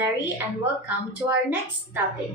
Rosemary and welcome to our next topic.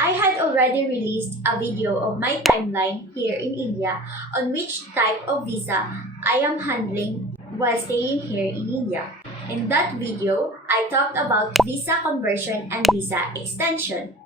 I had already released a video of my timeline here in India on which type of visa I am handling while staying here in India. In that video, I talked about visa conversion and visa extension.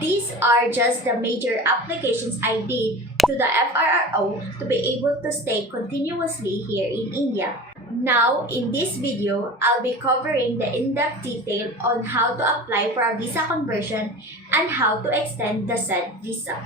These are just the major applications I did to the FRRO to be able to stay continuously here in India. Now, in this video, I'll be covering the in-depth detail on how to apply for a visa conversion and how to extend the said visa.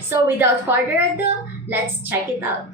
So without further ado, let's check it out.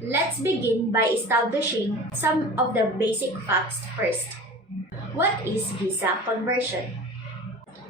Let's begin by establishing some of the basic facts first. What is visa conversion?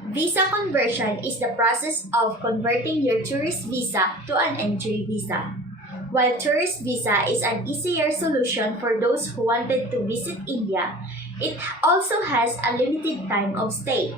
Visa conversion is the process of converting your tourist visa to an entry visa. While tourist visa is an easier solution for those who wanted to visit India, it also has a limited time of stay.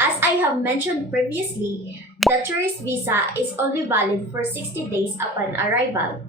As I have mentioned previously, the tourist visa is only valid for 60 days upon arrival.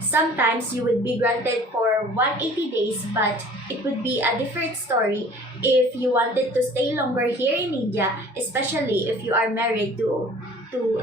Sometimes you would be granted for 180 days, but it would be a different story if you wanted to stay longer here in India, especially if you are married to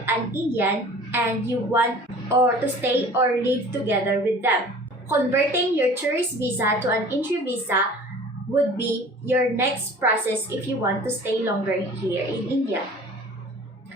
an Indian and you want or to stay or live together with them. Converting your tourist visa to an entry visa would be your next process if you want to stay longer here in India.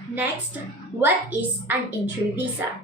Next, what is an entry visa?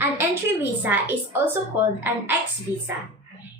An entry visa is also called an X visa.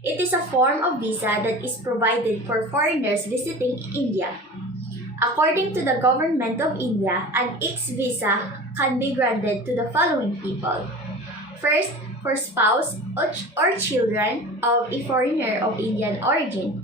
It is a form of visa that is provided for foreigners visiting India. According to the government of India, an X visa can be granted to the following people. First, for spouse or children of a foreigner of Indian origin.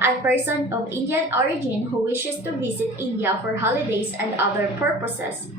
A person of Indian origin who wishes to visit India for holidays and other purposes.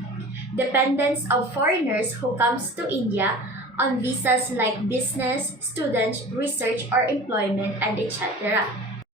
Dependents of foreigners who comes to India on visas like business, student, research, or employment, and etc.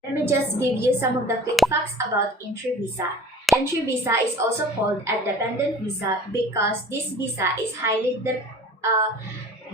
Let me just give you some of the quick facts about entry visa. Entry visa is also called a dependent visa because this visa is highly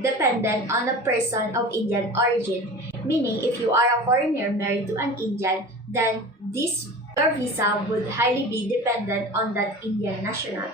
dependent on a person of Indian origin. Meaning, if you are a foreigner married to an Indian, then your visa would highly be dependent on that Indian national.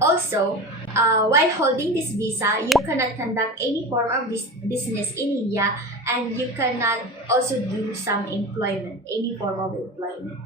Also, while holding this visa, you cannot conduct any form of business in India and you cannot also do some employment, any form of employment.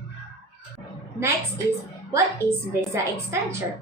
Next is, what is visa extension?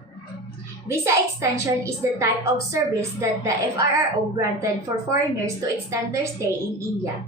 Visa extension is the type of service that the FRRO granted for foreigners to extend their stay in India.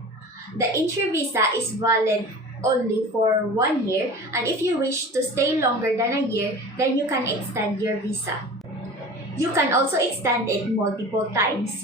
The entry visa is valid only for 1 year, and if you wish to stay longer than a year, then you can extend your visa. You can also extend it multiple times.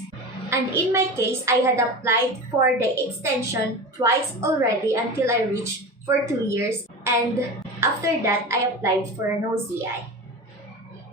And in my case, I had applied for the extension twice already until I reached for 2 years, and after that, I applied for an OCI.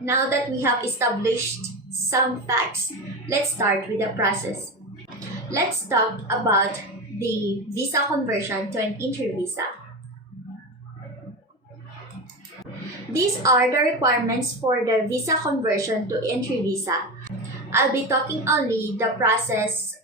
Now that we have established some facts, let's start with the process. Let's talk about the visa conversion to an entry visa. These are the requirements for the visa conversion to entry visa. I'll be talking only the process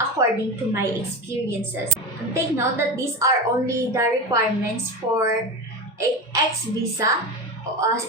according to my experiences. And take note that these are only the requirements for a X visa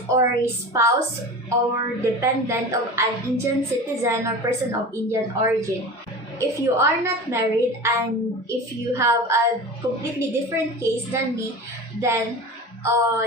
or a spouse or dependent of an Indian citizen or person of Indian origin. If you are not married and if you have a completely different case than me, then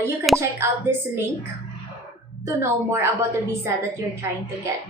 you can check out this link to know more about the visa that you're trying to get.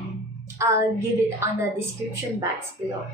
I'll give it on the description box below.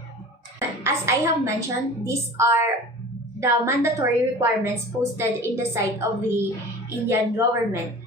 As I have mentioned, these are the mandatory requirements posted in the site of the Indian government.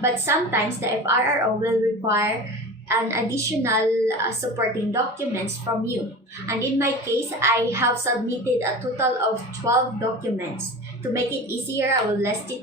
But sometimes the FRRO will require an additional supporting documents from you. And in my case, I have submitted a total of 12 documents. To make it easier, I will list it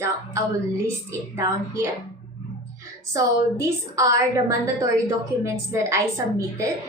down here. So these are the mandatory documents that I submitted.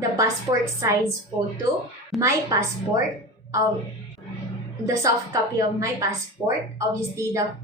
The passport size photo, my passport, the soft copy of my passport, obviously the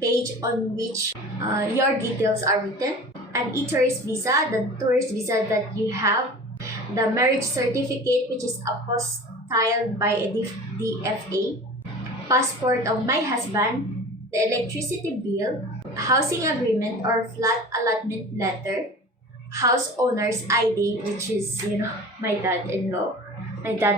page on which your details are written, an eTourist visa, the tourist visa that you have, the marriage certificate, which is apostille by a DFA, passport of my husband, the electricity bill, housing agreement or flat allotment letter, house owner's ID, which is, my dad-in-law's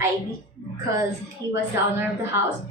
ID, because he was the owner of the house.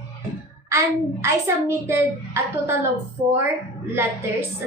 And I submitted a total of 4 letters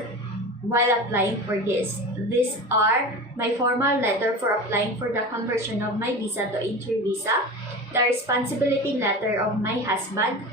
while applying for this. These are my formal letter for applying for the conversion of my visa to entry visa, the responsibility letter of my husband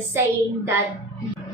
saying that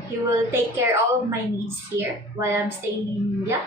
he will take care of my needs here while I'm staying in India.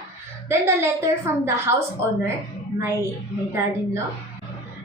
Then the letter from the house owner, my dad-in-law.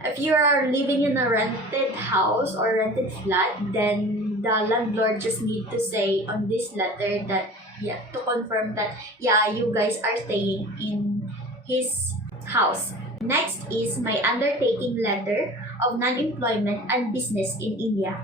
If you are living in a rented house or rented flat, then the landlord just need to say on this letter that, to confirm that, you guys are staying in his house. Next is my undertaking letter of non-employment and business in India.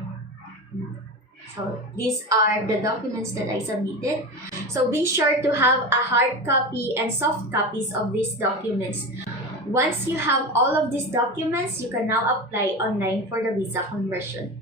So these are the documents that I submitted. So be sure to have a hard copy and soft copies of these documents. Once you have all of these documents, you can now apply online for the visa conversion.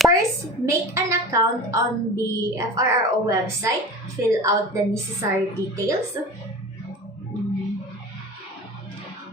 First, make an account on the FRRO website. Fill out the necessary details.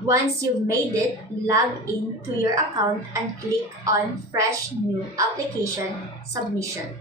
Once you've made it, log into your account and click on Fresh New Application Submission.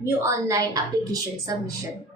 New Online Application Submission.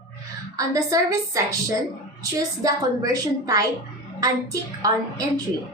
On the service section, choose the conversion type and tick on Entry.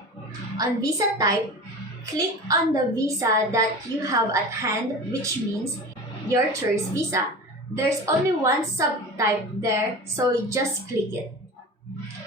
On visa type, click on the visa that you have at hand, which means your tourist visa. There's only one subtype there, so just click it.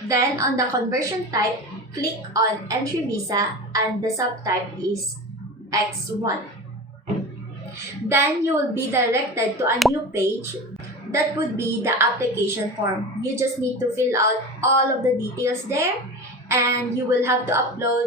Then on the conversion type, click on Entry Visa and the subtype is X1. Then you will be directed to a new page. That would be the application form. You just need to fill out all of the details there, and you will have to upload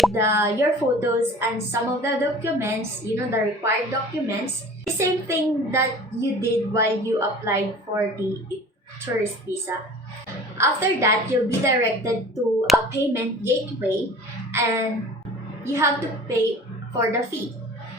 your photos and some of the documents, the required documents. The same thing that you did while you applied for the tourist visa. After that, you'll be directed to a payment gateway and you have to pay for the fee.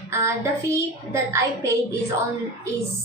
The fee that I paid is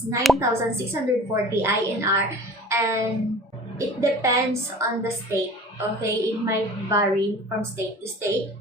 9,640 INR, and it depends on the state. Okay, it might vary from state to state.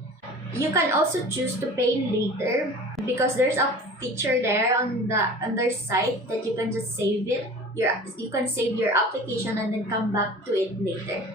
You can also choose to pay later because there's a feature there on the other site that you can just save it. You can save your application and then come back to it later.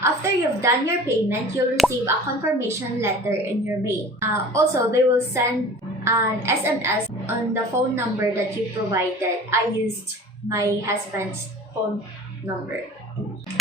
After you've done your payment, you'll receive a confirmation letter in your mail. Also, they will send an SMS on the phone number that you provided. I used my husband's phone number.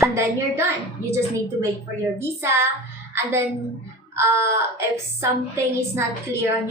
And then you're done. You just need to wait for your visa, and then if something is not clear on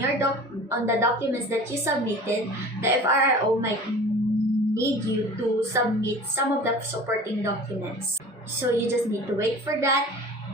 the documents that you submitted, the FRRO might need you to submit some of the supporting documents. So you just need to wait for that,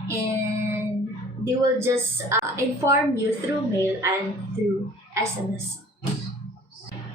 and they will just inform you through mail and through SMS.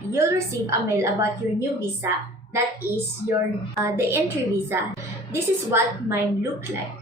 You'll receive a mail about your new visa. That is the entry visa. This is what mine looked like.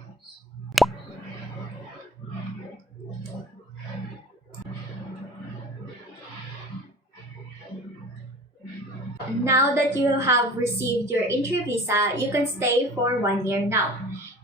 Now that you have received your entry visa, you can stay for 1 year now.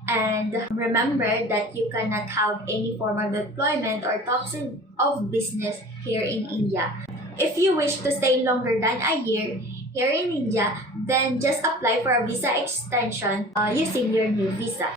And remember that you cannot have any form of employment or talks of business here in India. If you wish to stay longer than a year here in India, then just apply for a visa extension using your new visa.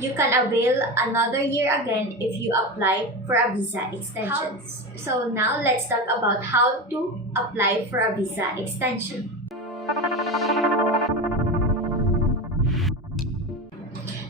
You can avail another year again if you apply for a visa extension. So now let's talk about how to apply for a visa extension.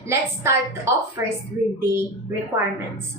Let's start off first with the requirements.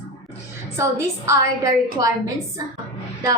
So these are the requirements, the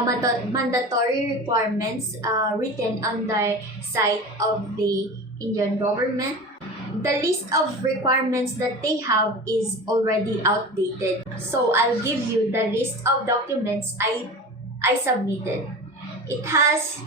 mandatory requirements written on the site of the Indian government. The list of requirements that they have is already outdated. So I'll give you the list of documents I submitted. It has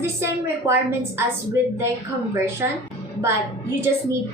the same requirements as with the conversion, but you just need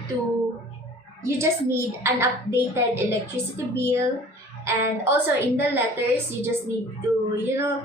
an updated electricity bill And also in the letters, you just need to,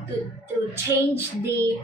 to change the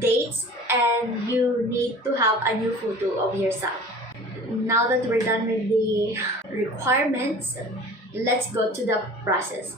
dates, and you need to have a new photo of yourself. Now that we're done with the requirements, let's go to the process.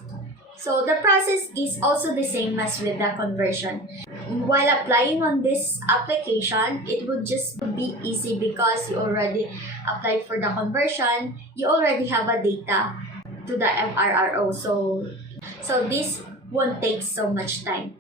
So the process is also the same as with the conversion. While applying on this application, it would just be easy because you already applied for the conversion, you already have a data to the FRRO. So this won't take so much time.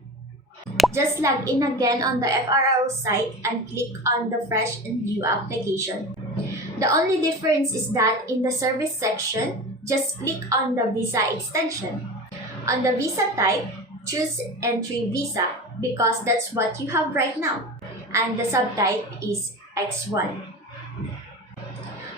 Just log in again on the FRRO site and click on the Fresh and New application. The only difference is that in the service section, just click on the visa extension. On the visa type, choose entry visa because that's what you have right now. And the subtype is X1.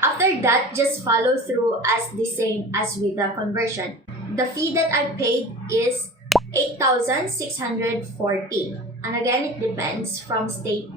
After that, just follow through as the same as with the conversion. The fee that I paid is 8,614. And again, it depends from state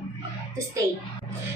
to state.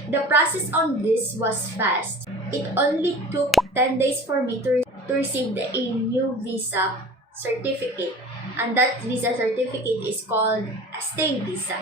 The process on this was fast. It only took 10 days for me to receive a new visa certificate. And that visa certificate is called a stay visa.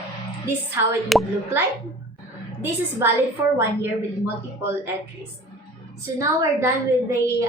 This is how it would look like. This is valid for 1 year with multiple entries. So now we're done with the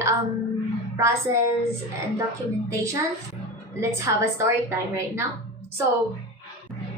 process and documentation. Let's have a story time right now. So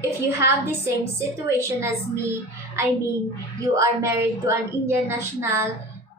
if you have the same situation as me, I mean you are married to an Indian national,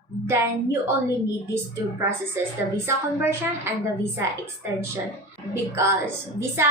then you only need these two processes, the visa conversion and the visa extension. Because visa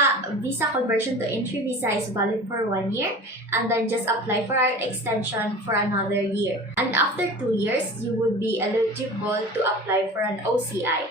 conversion to entry visa is valid for 1 year, and then just apply for our extension for another year. And after 2 years, you would be eligible to apply for an OCI.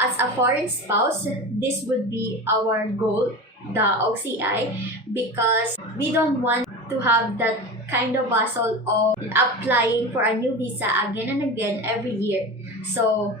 As a foreign spouse, this would be our goal, the OCI, because we don't want to have that kind of hassle of applying for a new visa again and again every year. So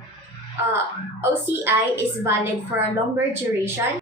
OCI is valid for a longer duration.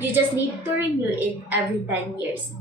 You just need to renew it every 10 years.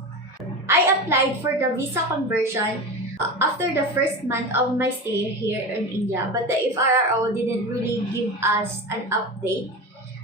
I applied for the visa conversion after the first month of my stay here in India, but the FRRO didn't really give us an update,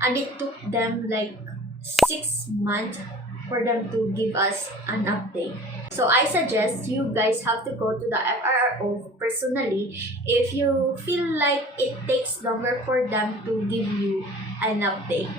and it took them like 6 months for them to give us an update. So I suggest you guys have to go to the FRRO personally if you feel like it takes longer for them to give you an update.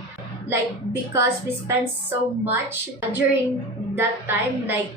Like, because we spent so much during that time, like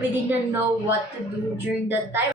we didn't know what to do during that time.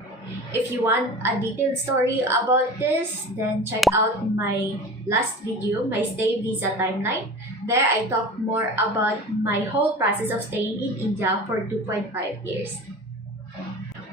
If you want a detailed story about this, then check out my last video, my stay visa timeline. There I talk more about my whole process of staying in India for 2.5 years.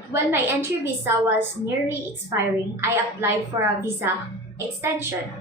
When my entry visa was nearly expiring, I applied for a visa extension.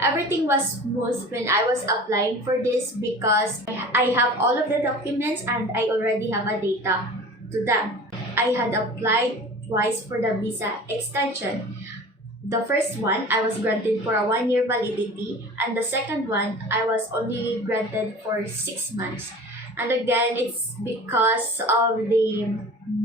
Everything was smooth when I was applying for this because I have all of the documents and I already have a data to them. I had applied twice for the visa extension. The first one, I was granted for a 1 year validity, and the second one, I was only granted for 6 months. And again, it's because of the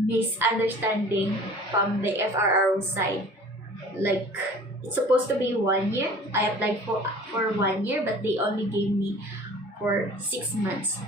misunderstanding from the FRRO side. Like, it's supposed to be 1 year. I applied for 1 year, but they only gave me for 6 months.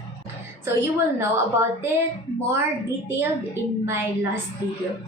So you will know about it more detailed in my last video,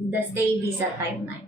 the stay visa timeline.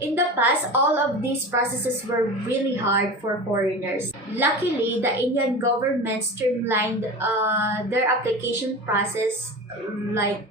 In the past, all of these processes were really hard for foreigners. Luckily, the Indian government streamlined their application process like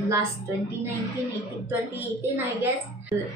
last 2018, I guess.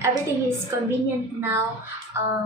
Everything is convenient now.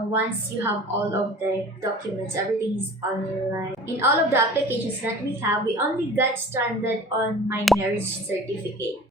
Once you have all of the documents, everything is online. In all of the applications that we have, we only got stranded on my marriage certificate.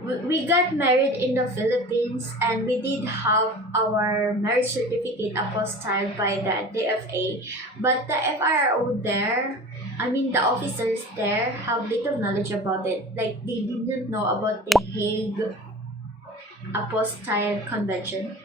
We got married in the Philippines, and we did have our marriage certificate apostille by the DFA, but the FRRO there, the officers there have little knowledge about it. Like, they didn't know about the Hague Apostille Convention.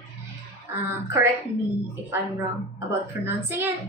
Correct me if I'm wrong about pronouncing it.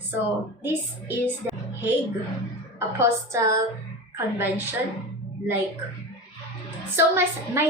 So this is the Hague Apostille Convention. Like, my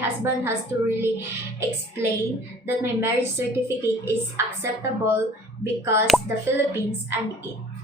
husband has to really explain that my marriage certificate is acceptable because the Philippines and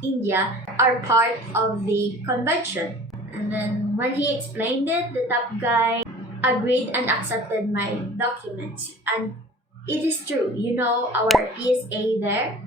India are part of the convention. And then when he explained it, the top guy agreed and accepted my documents. And it is true, our PSA there,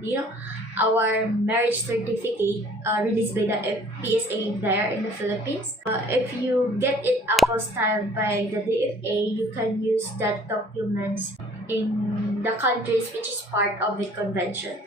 our marriage certificate released by the PSA there in the Philippines. If you get it apostilled by the DFA, you can use that documents in the countries which is part of the convention.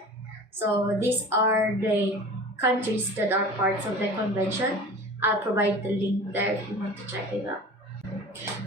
So these are the countries that are parts of the convention. I'll provide the link there if you want to check it out.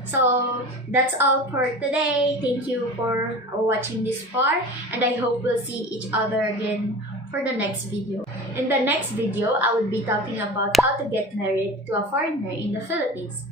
So that's all for today. Thank you for watching this far, and I hope we'll see each other again for the next video. In the next video, I will be talking about how to get married to a foreigner in the Philippines.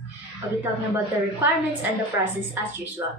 I'll be talking about the requirements and the process as usual.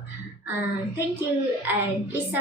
Thank you, and please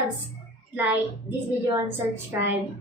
like this video and subscribe.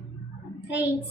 Thanks.